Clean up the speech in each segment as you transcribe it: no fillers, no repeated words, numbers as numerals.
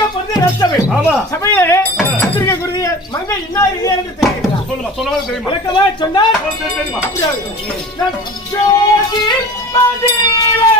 ஆமா சபையிலே குருதிய மங்கை என்ன என்று தெரியுங்களா? சொல்லுமா சொன்னது தெரியுமா? விளக்கமா சொன்னால் தெரியுமா? ஜோதி பதிவே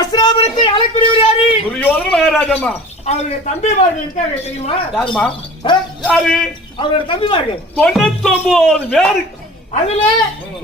அஸ்திராபுரத்தை அழைக்கூடியவர் யாரு? துரியோதன மகாராஜம்மா. அவருடைய தம்பிமார்கள் இருக்காங்க தெரியுமா? யாருமா? யாரு? அவருடைய தம்பிமார்கள் 99 பேரு. அதுல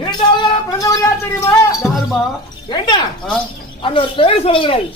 இரண்டாவது பிறந்தவர் யார் தெரியுமா? யாருமா? வேண்டாம், அந்த ஒரு பேர் சொல்லக்கூடாது.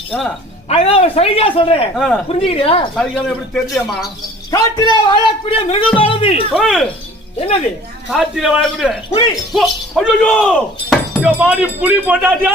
அதான் சரியா சொல்றேன், புரிஞ்சுக்கிறியா? சரியா எப்படி தெரியுமா? காட்டிலே வாழக்கூடிய மிருகமானது என்னது? காட்டில வாழக்கூடிய புலி. ஐயோ மாடி புலி போட்டாது.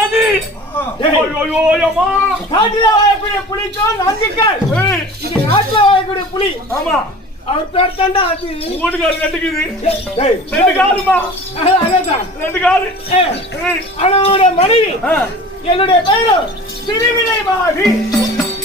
காட்டில வாழக்கூடிய புலிக்கும் நஞ்சுக்கள். இது நாட்டில வாழக்கூடிய புலி. ஆமா, அவர் பேர் தாண்டா அது. வீட்டுக்காரு ரெண்டுக்குது. 2 காலுமா? அதான் 2 காலு. அவனுடைய மனைவி என்னுடைய பெயரும் திருவினை மாவி.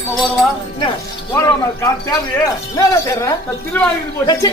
போறவா போறவா தேவையே என்ன தேர்ற? திருவாணி போச்சு.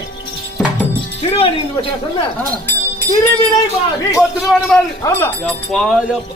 திருவாணி சொன்ன திருவினை மாவி. திருவாணி மாவி. ஆமா. எப்பா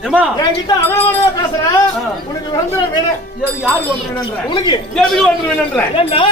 ஏமா என்கிட்ட அவ்வளவு பேசுறேன். உனக்கு வந்து வேணும். யாருக்கு வந்து வேணுன்ற? உனக்கு எதுக்கு வந்து வேணுன்ற? ஏன்னா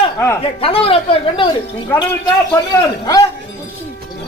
என் கணவர் அப்ப கண்டவர். உன் கணவர் தான் பண்ணுவாரு.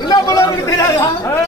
என்ன பண்ணுவாரு தெரியாதா?